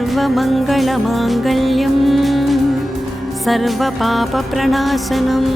सर्वमङ्गलमाङ्गल्यं सर्वपापप्रणाशनम्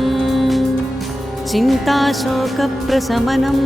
चिन्ताशोकप्रशमनम्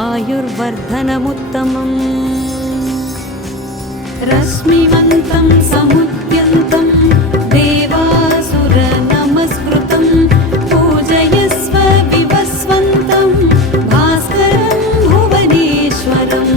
आयुर्वर्धनमुत्तमम् रश्मिवन्तं समुद्यन्तं देवासुरनमस्कृतं पूजयस्व विवस्वन्तं भास्करं भुवनेश्वरं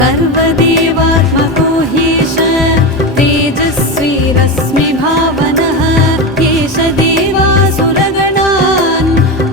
सर्वदेवात्मको ह्येष तेजस्वी रश्मिभावनः एष देवासुरगणान्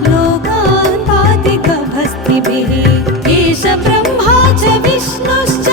लोकान् पाति गभस्तिभिः एष ब्रह्मा च विष्णुश्च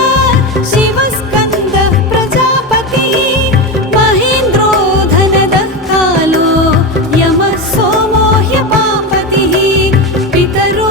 शिवस्कन्दः प्रजापतिः महेन्द्रो धनदः कालो यमः सोमो ह्यपापतिः पितरो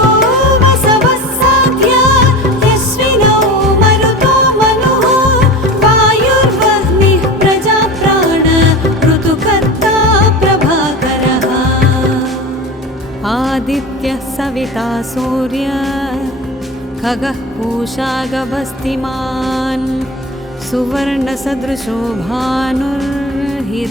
वसवः साध्या यस्विनौ मरुतो मनुः वायुर्वह्निः प्रजाप्राण ऋतुकर्ता प्रभाकरः आदित्यः सविता सूर्यः खगः पूषा गभस्तिमान् सुवर्णसदृशो भानुर्हिरण्यरेता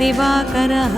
दिवाकरः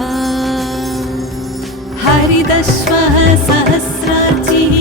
हरिदश्वः सहस्रार्चिः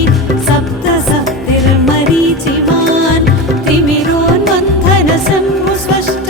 सप्तसप्तिर्मरीचिमान् तिमिरोन्मन्थनशम्भुस्वष्ट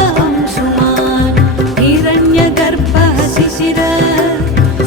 मार्ताण्डअंशुमान् हिरण्यगर्भः शिशिरः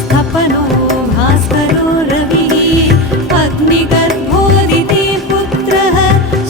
स्थपनो भास्करो रविः अग्निगर्भोदिते पुत्रः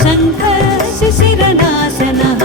शङ्खः शिशिरनाशनः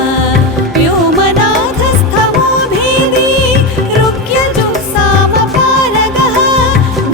व्योमनाथस्थमो भेदी ऋग्यजुःसामपालकः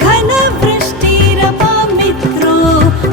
घनवृष्टिरपां मित्रो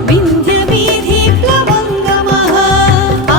विन्ध्यवीथिप्लवङ्गमः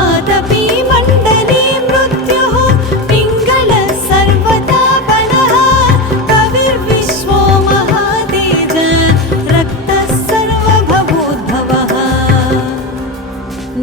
आतपी मण्डले मृत्युः पिङ्गलः सर्वतापनः कविर्विश्वो महातेज रक्तः सर्वभवोद्भवः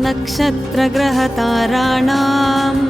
नक्षत्रग्रहताराणाम्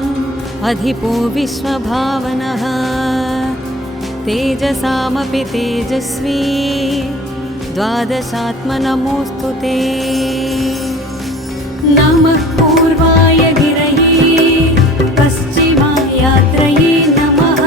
अधिपो विश्वभावनः तेजसामपि तेजस्वी द्वादशात्मनमोऽस्तु ते नमः पूर्वाय गिरये पश्चिमायात्रये नमः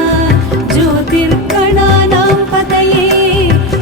ज्योतिर्गणानां पतये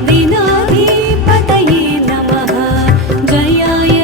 दिनाधिपतये नमः जयाय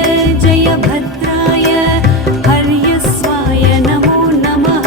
जयभद्राय हर्यस्वाय नमो नमः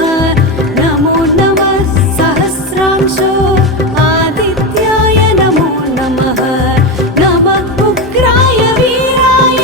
सहस्रांशो आदित्याय नमो नमः नमः उग्राय वीराय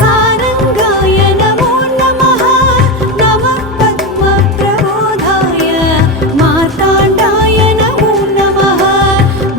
सारंगाय नमो नमः नमः पद्मप्रबोधाय मार्ताण्डाय नमो नमः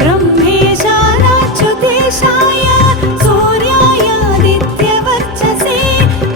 ब्रह्मेशानाच्युतेशाय सूर्यायादित्यवर्चसे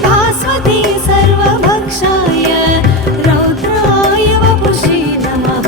भास्वते सर्वभक्षाय रौद्राय वपुषे नमः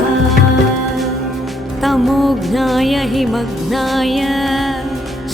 तमोघ्नाय हिमघ्नाय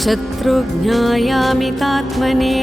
शत्रुघ्नायामितात्मने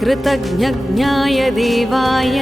कृतघ्नघ्नाय देवाय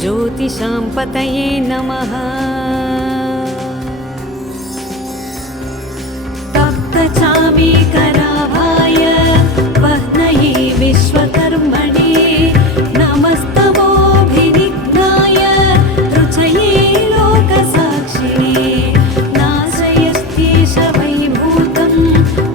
ज्योतिषां पतये नमः तप्तचामीकराभाय वह्नये विश्वकर्मणे नमस्तमोऽभिनिघ्नाय रुचये लोकसाक्षिणे नाशयस्त्येष वैभूतं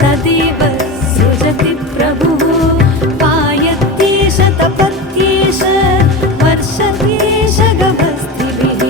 तदेव सृजति प्रभुः पायत्येष तपत्येष वर्षत्येष गभस्तिभिः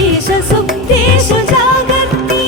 एष सुप्तेषु जागर्ति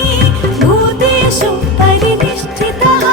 भूतेषु परिनिष्ठितः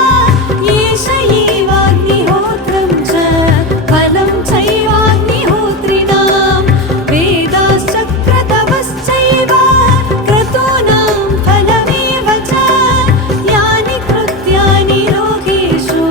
एष एवाग्निहोत्रं च फलं चैवाग्निहोत्रिणां वेदाश्चक्रतवश्चैव क्रतूनां फलमेव च यानि कृत्यानि लोकेषु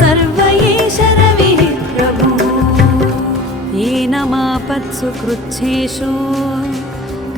सर्व एष रविः प्रभुः येनमापत्सु कृच्छेषु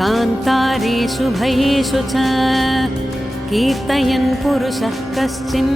कान्तारेषु भयेषु च कीर्तयन् पुरुषः कश्चिन्नावसीदति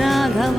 राघव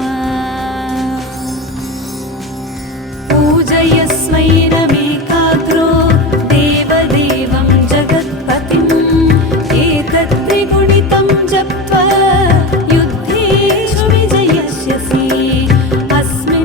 पूजयस्वैरमेकाग्रो देवदेवं जगत्पतिम् एतत्त्रिगुणितं जप्त्वा युद्धेषु विजयस्यसि अस्मिन्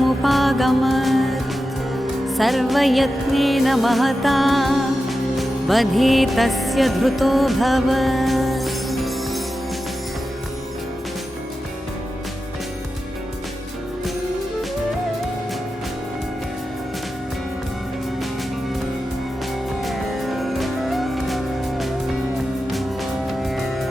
समुपागमत् सर्वयत्नेन महता वधे तस्य धृतो भवत्।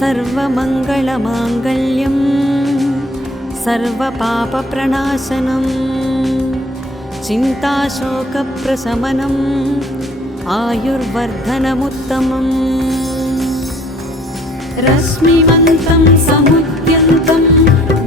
सर्वमङ्गलमाङ्गल्यं सर्वपापप्रणाशनं चिन्ताशोकप्रशमनम् आयुर्वर्धनमुत्तमम्। रश्मिवन्तं समुद्यन्तं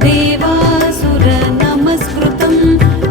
देवासुरनमस्कृतं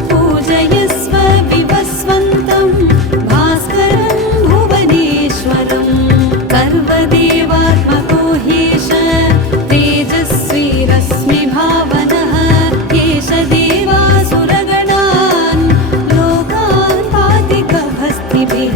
पूजयस्व विवस्वन्तं भास्करं भुवनेश्वरं। सर्वदेवात्मको ह्येष तेजस्वी रश्मिभावनः एष देवासुरगणान् लोकान् पाति गभस्तिभिः।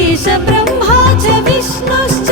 एष ब्रह्मा च विष्णुश्च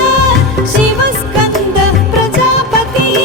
शिवस्कन्दः प्रजापतिः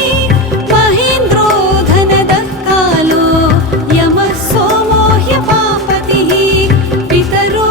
महेन्द्रो धनदः कालो यमः सोमो ह्यपापतिः। पितरो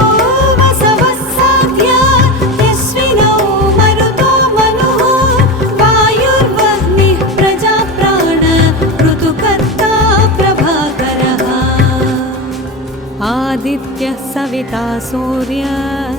वसवः साध्या यस्विनौ मरुतो मनुः वायुर्वह्निः प्रजाप्राण ऋतुकर्ता प्रभाकरः। आदित्यः सविता सूर्यः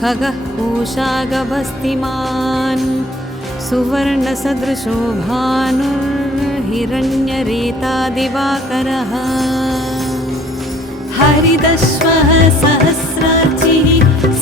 खगः पूषा गभस्तिमान् सुवर्णसदृशो भानुर्हिरण्यरेता दिवाकरः। हरिदश्वः सहस्रार्चिः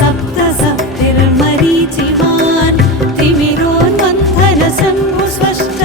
सप्तसप्तिर्मरीचिमान् तिमिरोन्मन्थनशम्भुस्वष्ट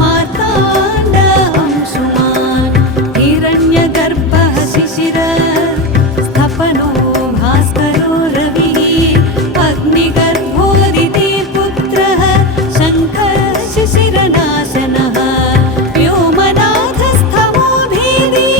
मार्ताण्डअंशुमान्। हिरण्यगर्भः शिशिरः स्थपनो भास्करो रविः अग्निगर्भोदिते पुत्रः शङ्खः शिशिरनाशनः। व्योमनाथस्थमो भेदी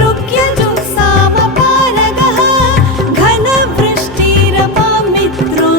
रुक्यजुःसामपारगः घनवृष्टिरपां मित्रो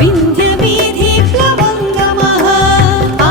विन्ध्यवीधिप्लवङ्गमः।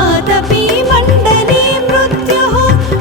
आतपी मण्डली मृत्युः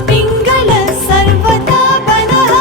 पिङ्गलः सर्वतापनः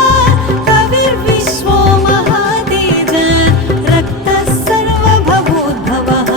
कविर्विश्वो महातेज रक्तः सर्वभवोद्भवः।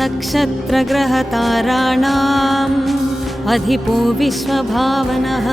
नक्षत्रग्रहताराणाम् अधिपो विश्वभावनः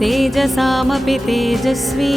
तेजसामपि तेजस्वी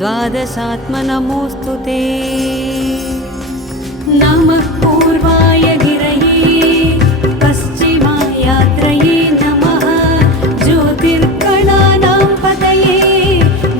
द्वादशात्मनमोऽस्तु ते। नमः पूर्वाय गिरये पश्चिमायात्रये नमः ज्योतिर्गणानां पतये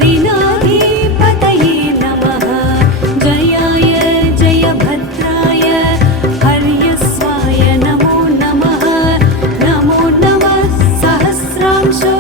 दिनाधिपतये नमः। जयाय जयभद्राय हर्यस्वाय नमो नमः। नमो नमः सहस्रांशो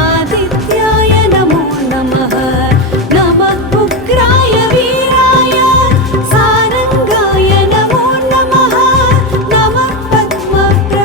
आदित्याय नमो नमः। नमः उग्राय वीराय सारङ्गाय नमो नमः। नमः पद्मप्र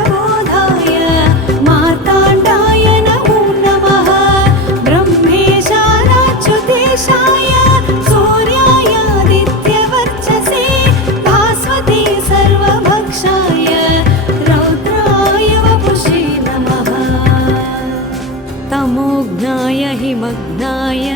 कृष्णाय हिमग्नाय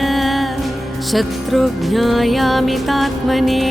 शत्रुघ्नायामितात्मने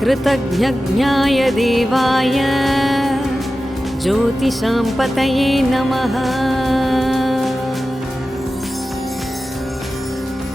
कृतज्ञज्ञाय देवाय ज्योतिषां पतये नमः।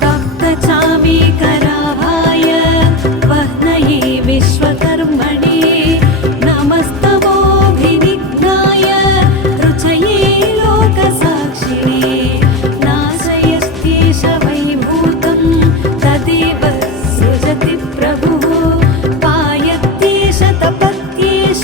तप्तचामीकराभाय वह्नये विश्वकर्मणे नमस्तमोऽभिनिघ्नाय रुचये लोकसाक्षिणे नाशयस्त्येष वैभूतं तदेव सृजति प्रभुः पायत्येष तपत्येष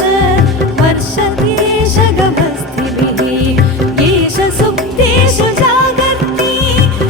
वर्षत्येष गभस्तिभिः येष सुप्तेषु जागर्ति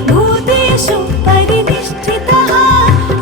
भूतेषु परिनिष्ठितः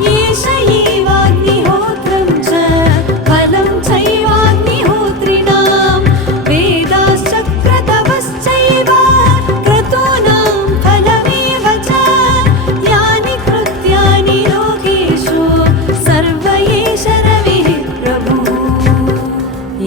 येष एवाग्निहोत्रं च फलं चैवाग्निहोत्रिणां वेदाश्चक्रतवश्चैव क्रतूनां फलमेव च यानि कृत्यानि लोकेषु सर्व एष रविः प्रभुः।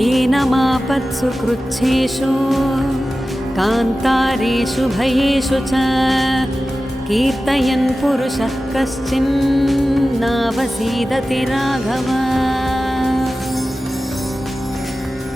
येनमापत्सु कृच्छेषु कान्तारेषु भयेषु च कीर्तयन् पुरुषः कश्चिन्नावसीदति राघव।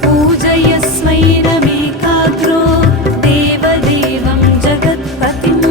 पूजयस्वैरमेकाग्रो देवदेवं जगत्पतिम्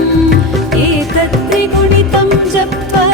एतत्त्रिगुणितं जप्त्वा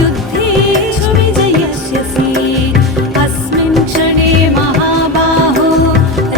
युद्धेषु विजयस्यसि अस्मिन् क्षणे महाबाहो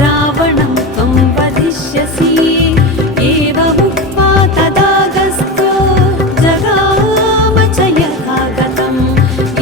रावणं त्वं वधिष्यसि। एवमुक्त्वा तदागस्त्यो जगाम च यथागतम्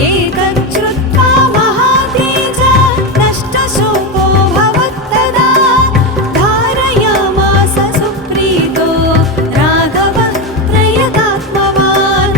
एतच्छ्रुत्वा महातेज नष्टशोको भवत्तदा धारयामास सुप्रीतो राघवः प्रयतात्मवान्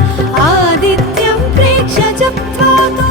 आदित्यं प्रेक्ष्य जप्त्वा तु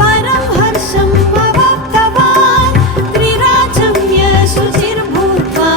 परं हर्षम् अवाप्तवान् त्रिराचम्य शुचिर्भूत्वा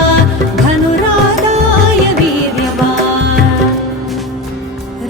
धनुरादाय वीर्यवान्।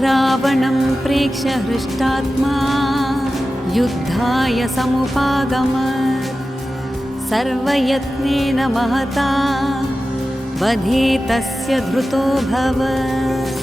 रावणं प्रेक्ष्य हृष्टात्मा युद्धाय समुपागमत् सर्वयत्नेन महता वधे तस्य धृतोऽभवत्।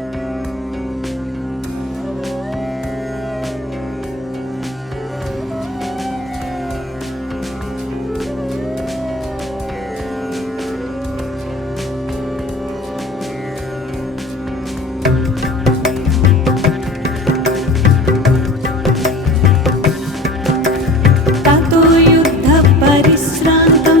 ततो युद्धपरिश्रान्तं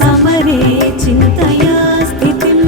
समरे चिन्तया स्थितिं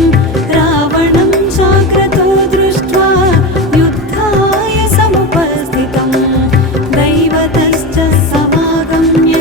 रावणं चाग्रतो दृष्ट्वा युद्धाय समुपस्थितं दैवतश्च समागम्य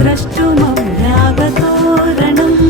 द्रष्टुमभ्यागतो रणम्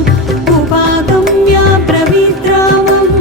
उपागम्य ब्रवीद्रामम्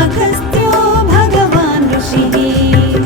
अगस्त्यो भगवान् ऋषिः।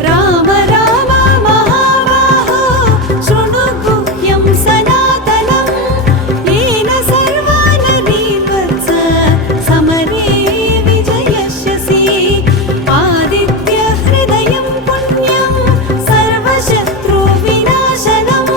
राम राम महाबाहो शृणु गुह्यं सनातनं येन सर्वानरीवत्स समरे विजयस्यसि। आदित्यहृदयं पुण्यं सर्वशत्रुविनाशनं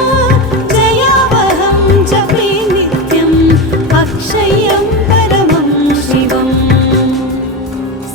जयावहं जपे नित्यम् अक्षयं परमं शिवम्।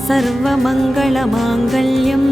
सर्वमङ्गलमाङ्गल्यं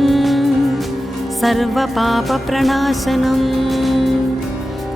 सर्वपापप्रणाशनं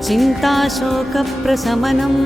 चिन्ताशोकप्रशमनम्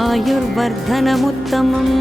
आयुर्वर्धनमुत्तमम्।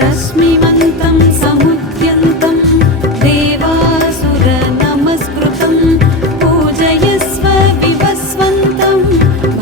रश्मिवन्तं समुद्यन्तं देवासुरनमस्कृतं पूजयस्व विवस्वन्तं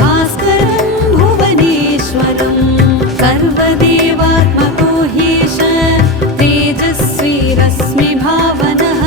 भास्करं भुवनेश्वरं। सर्वदेवात्मको ह्येष तेजस्वी रश्मिभावनः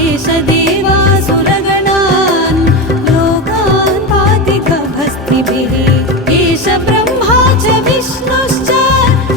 एष देवासुरगणान् लोकान् पाति गभस्तिभिः। एष ब्रह्मा च विष्णुश्च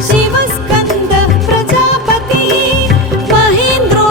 शिवस्कन्दः प्रजापतिः महेन्द्रो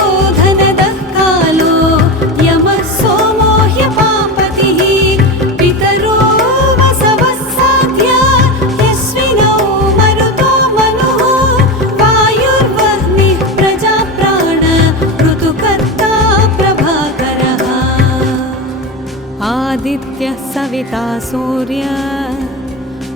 सूर्य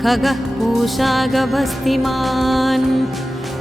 खगः पूषा गभस्तिमान्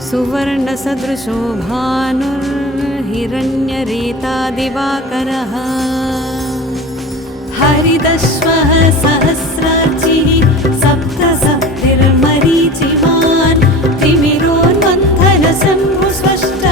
सुवर्णसदृशो भानुर्हिरण्यरेता दिवाकरः हरिदश्वः सहस्रार्चिः सप्तसप्तिर्मरीचिमान् तिमिरोन्मन्थनशम्भुस्वष्ट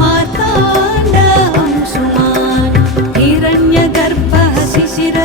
मार्ताण्ड अंशुमान् हिरण्यगर्भः शिशिर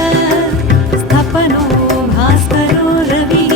स्थपनो भास्करो रविः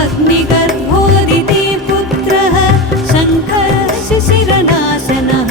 अग्निगर्भोदिति पुत्रः शङ्कर शिशिरनाशनः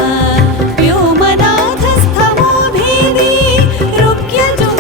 व्योमनाथस्थमो भेदी रुक्यजुःसामपालकः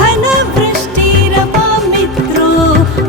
घनवृष्टिरपां मित्रो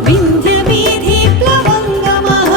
विन्ध्यवीधिप्लवङ्गमः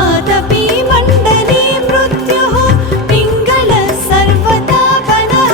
आतपी मण्डली मृत्युः पिङ्गलः सर्वतापनः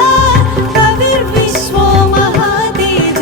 कविर्विश्वो महातेज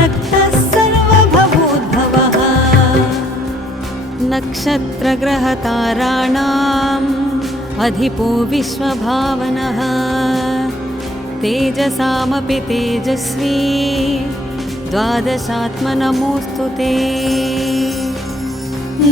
रक्तः सर्वभवोद्भवः नक्षत्रग्रहताराणाम् अधिपो विश्वभावनः तेजसामपि तेजस्वी द्वादशात्मनमोऽस्तु ते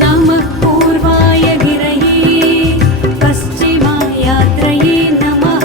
नमः पूर्वाय गिरये पश्चिमायात्रये नमः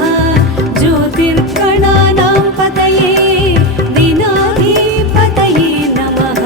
ज्योतिर्गणानां पतये दिनाधिपतये नमः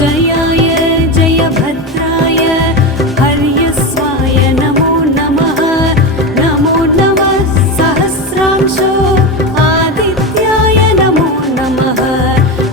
जयाय जयभद्राय हर्यस्वाय नमो नमः नमो नमः सहस्रांशो आदित्याय नमो नमः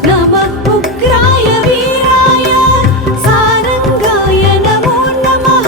नमः उग्राय वीराय सारंगाय नमो नमः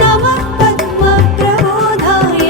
नमः पद्मप्रबोधाय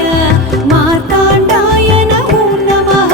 मार्ताण्डाय नमो नमः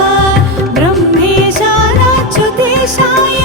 ब्रह्मेशानाच्युतेशाय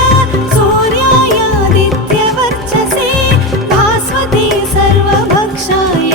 सूर्यायादित्यवर्चसे भास्वते सर्वभक्षाय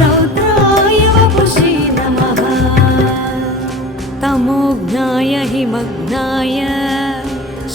रौद्राय वपुषे नमः तमोज्ञाय हिमज्ञाय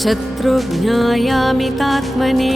शत्रुज्ञायामितात्मने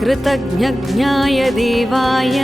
कृतज्ञज्ञाय देवाय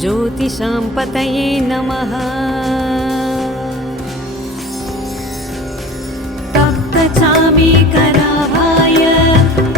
ज्योतिषां पतये नमः तप्तचामीकराभाय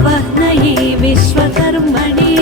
वह्नये विश्वकर्मणे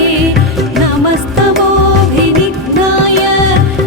नमस्तमोभिनिघ्नाय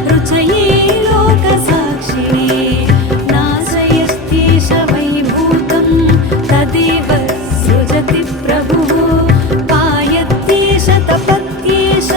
रुचये लोकसाक्षिणे नाशयस्तेष वैभूतं तदेव सृजति प्रभुः पायत्येष तपत्येष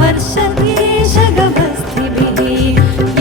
वर्षत्येष गभस्तिभिः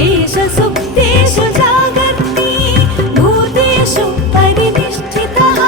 येष सुप्तेषु जागर्ति भूतेषु परिनिष्ठितः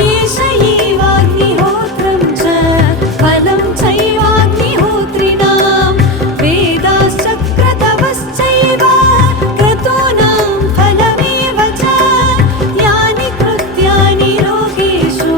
येष एवाग्निहोत्रं च फलं चैवाग्निहोत्रिणां वेदाश्चक्रतवश्चैव क्रतूनां फलमेव च यानि कृत्यानि लोकेषु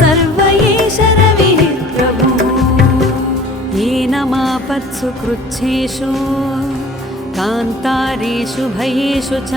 सर्व एष रविः प्रभुः येन मापत्सु कृच्छेषु कान्तारेषु भयेषु च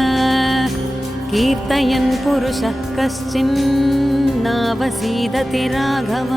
कीर्तयन् पुरुषः कश्चिन्नावसीदति राघव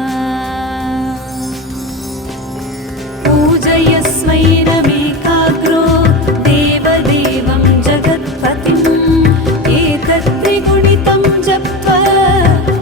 पूजयस्वैरमेकाग्रो देवदेवं जगत्पतिम् एतत्त्रिगुणितं जप्त्वा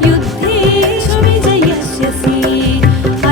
युद्धेषु विजयस्यसि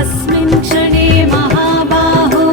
अस्मिन् क्षणे महाबाहो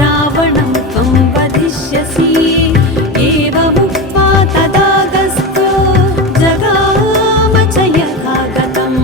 रावणं त्वं वधिष्यसि एवमुक्त्वा तदागस्त्यो जगाम च यथागतम्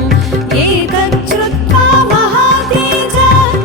एतच्छ्रुत्वा महातेज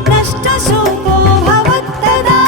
नष्टशोको भवत्तदा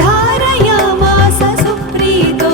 धारयामास सुप्रीतो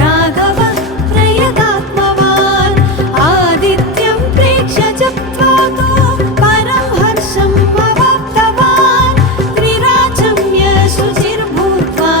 राघवः प्रयतात्मवान् आदित्यं प्रेक्ष्य जप्त्वा तु परं हर्षम् अवाप्तवान् त्रिराचम्य शुचिर्भूत्वा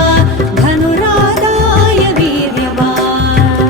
धनुरादाय वीर्यवान्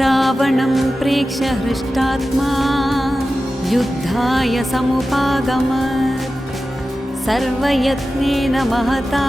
रावणं प्रेक्ष्य हृष्टात्मा युद्धाय समुपागमत् सर्वयत्नेन महता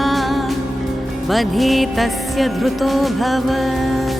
वधे तस्य धृतो भवत्